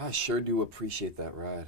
I sure do appreciate that ride.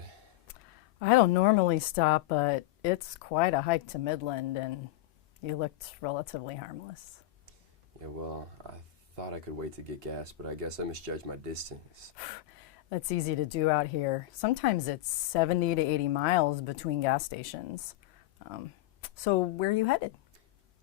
I don't normally stop, but it's quite a hike to Midland, and you looked relatively harmless. Yeah, well, I thought I could wait to get gas, but I guess I misjudged my distance. That's easy to do out here. Sometimes it's 70 to 80 miles between gas stations. So where are you headed?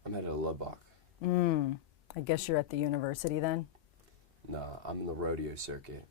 I'm headed to Lubbock. I guess you're at the university then? Nah, I'm in the rodeo circuit.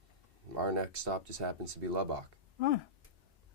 Our next stop just happens to be Lubbock. Huh.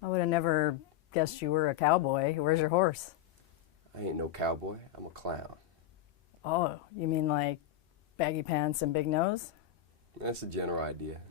I would have never guessed you were a cowboy. Where's your horse? I ain't no cowboy, I'm a clown. Oh, you mean like baggy pants and big nose? That's the general idea.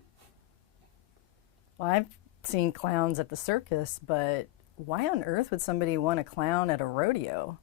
Well, I've seen clowns at the circus, but why on earth would somebody want a clown at a rodeo?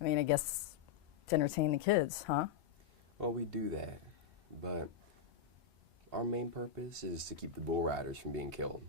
I mean, I guess to entertain the kids, huh? Well, we do that, but our main purpose is to keep the bull riders from being killed.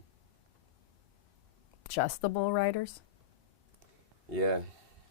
Just the bull riders? Yeah,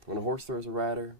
when a horse throws a rider,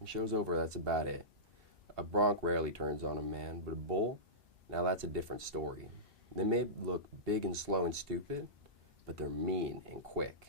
the show's over, that's about it. A bronc rarely turns on a man, but a bull, now that's a different story. They may look big and slow and stupid, but they're mean and quick.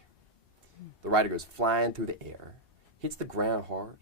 The rider goes flying through the air, hits the ground hard,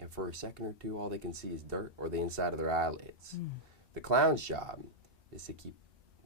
and for a second or two all they can see is dirt or the inside of their eyelids. The clown's job is to keep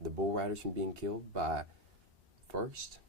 the bull riders from being killed by, first,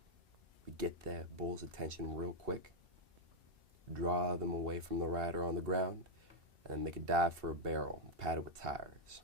we get that bull's attention real quick, draw them away from the rider on the ground, and make a dive for a barrel, padded with tires.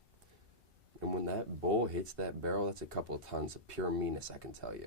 And when that bull hits that barrel, that's a couple of tons of pure meanness, I can tell you.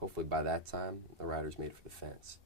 Hopefully by that time, the rider's made it for the fence.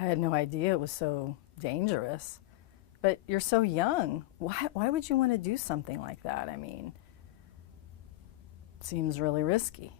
I had no idea it was so dangerous. But you're so young. Why would you want to do something like that? I mean, it seems really risky.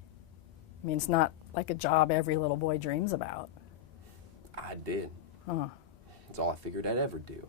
I mean, it's not like a job every little boy dreams about. I did. Huh. That's all I figured I'd ever do.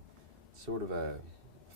It's sort of a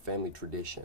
family tradition.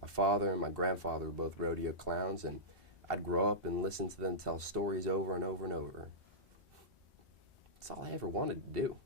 My father and my grandfather were both rodeo clowns, and I'd grow up and listen to them tell stories over and over and over. That's all I ever wanted to do.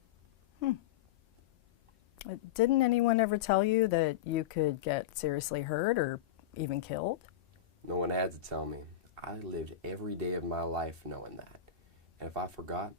Didn't anyone ever tell you that you could get seriously hurt or even killed? No one had to tell me. I lived every day of my life knowing that. And if I forgot,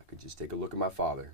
I could just take a look at my father.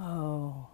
Oh.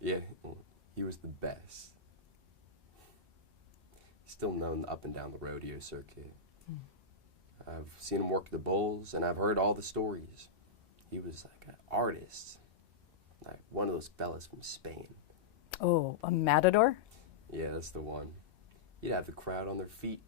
Yeah, he was the best. Still known up and down the rodeo circuit. I've seen him work the bulls, and I've heard all the stories. He was like an artist, like one of those fellas from Spain. Oh, a matador? Yeah, that's the one. He'd have the crowd on their feet.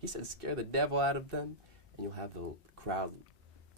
He said scare the devil out of them, and you'll have the crowd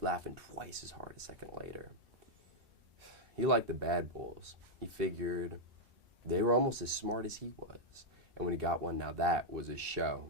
laughing twice as hard a second later. He liked the bad bulls. He figured they were almost as smart as he was. And when he got one, now that was a show.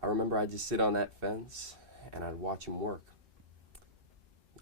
I remember I'd just sit on that fence, and I'd watch him work.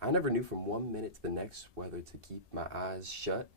I never knew from one minute to the next whether to keep my eyes shut,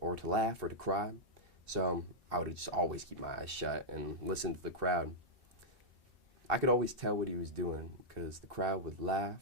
or to laugh, or to cry. So I would just always keep my eyes shut and listen to the crowd. I could always tell what he was doing, because the crowd would laugh,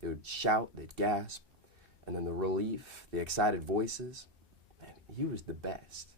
they would shout, they'd gasp, and then the relief, the excited voices. Man, he was the best.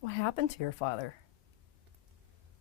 What happened to your father?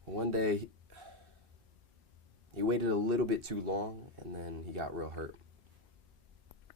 One day, he waited a little bit too long, and then he got real hurt.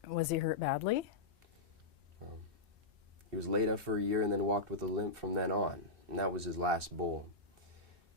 Was he hurt badly? He was laid up for a year and then walked with a limp from then on, and that was his last bull.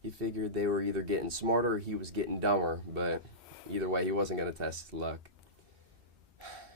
He figured they were either getting smarter or he was getting dumber, but either way, he wasn't going to test his luck.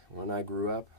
When I grew up,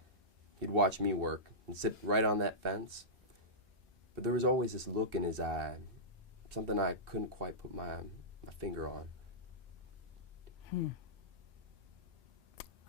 he'd watch me work and sit right on that fence, but there was always this look in his eye, something I couldn't quite put my finger on.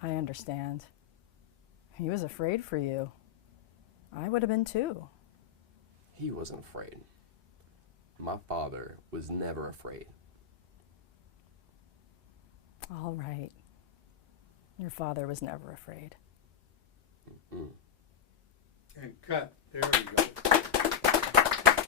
I understand. He was afraid for you. I would have been too. He wasn't afraid. My father was never afraid. All right. Your father was never afraid. Mm-mm. And cut. There we go.